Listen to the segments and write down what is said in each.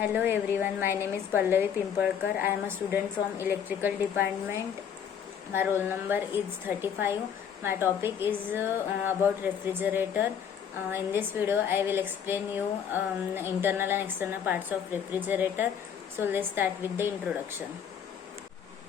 Hello everyone, my name is Pallavi Pimpalkar. I am a student from Electrical Department. My roll number is 35. My topic is about refrigerator. In this video, I will explain you internal and external parts of refrigerator. So let's start with the introduction.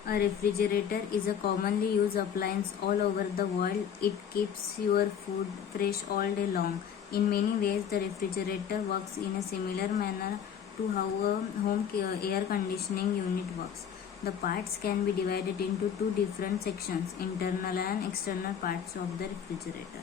A refrigerator is a commonly used appliance all over the world. It keeps your food fresh all day long. In many ways, the refrigerator works in a similar manner to how a home air conditioning unit works. The parts can be divided into two different sections, internal and external parts of the refrigerator.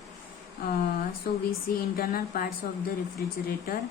So we see internal parts of the refrigerator.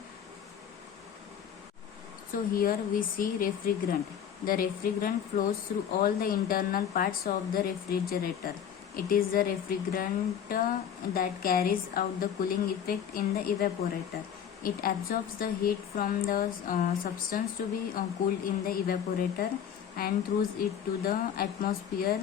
So here we see refrigerant. The refrigerant flows through all the internal parts of the refrigerator. It is the refrigerant that carries out the cooling effect in the evaporator. It absorbs the heat from the substance to be cooled in the evaporator and throws it to the atmosphere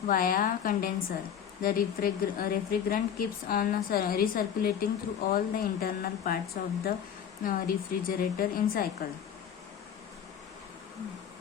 via condenser. The refrigerant keeps on recirculating through all the internal parts of the refrigerator in cycle.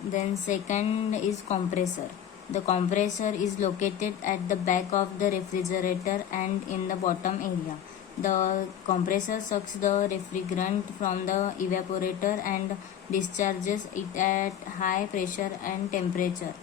Then second is compressor. The compressor is located at the back of the refrigerator and in the bottom area. The compressor sucks the refrigerant from the evaporator and discharges it at high pressure and temperature.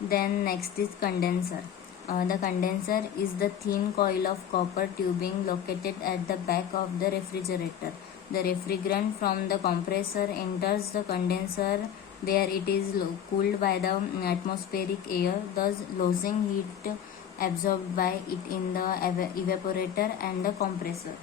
Then next is condenser. The condenser is the thin coil of copper tubing located at the back of the refrigerator. The refrigerant from the compressor enters the condenser where it is cooled by the atmospheric air, thus losing heat absorbed by it in the evaporator and the compressor.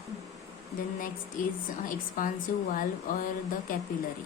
Then next is expansive valve or the capillary.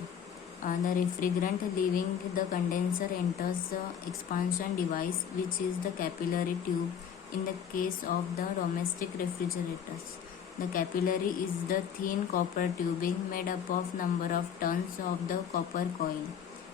The refrigerant leaving the condenser enters the expansion device, which is the capillary tube in the case of the domestic refrigerators. The capillary is the thin copper tubing made up of number of turns of the copper coil.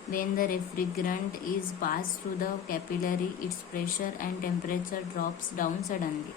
When the refrigerant is passed through the capillary, its pressure and temperature drops down suddenly.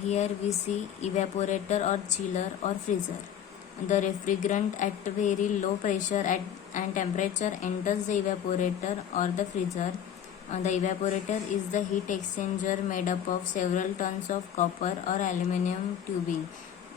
Here we see evaporator or chiller or freezer. The refrigerant at very low pressure and temperature enters the evaporator or the freezer. The evaporator is the heat exchanger made up of several tons of copper or aluminum tubing.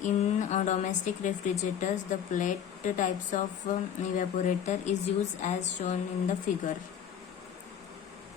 In domestic refrigerators, the plate types of evaporator is used as shown in the figure.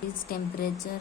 Is temperature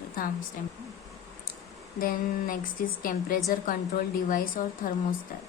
Then next is temperature control device or thermostat.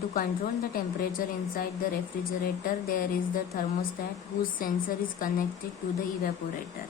To control the temperature inside the refrigerator, there is the thermostat whose sensor is connected to the evaporator.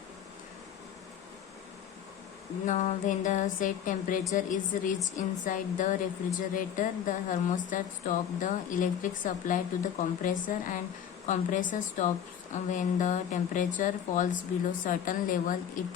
Now, when the set temperature is reached inside the refrigerator, the thermostat stops the electric supply to the compressor and compressor stops when the temperature falls below certain level. It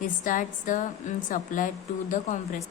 restarts the supply to the compressor.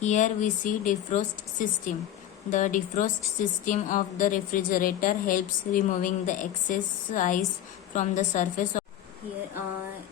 Here we see defrost system. The defrost system of the refrigerator helps removing the excess ice from the surface of here.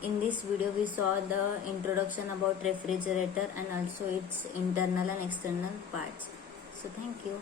In this video we saw the introduction about refrigerator and also its internal and external parts. So thank you.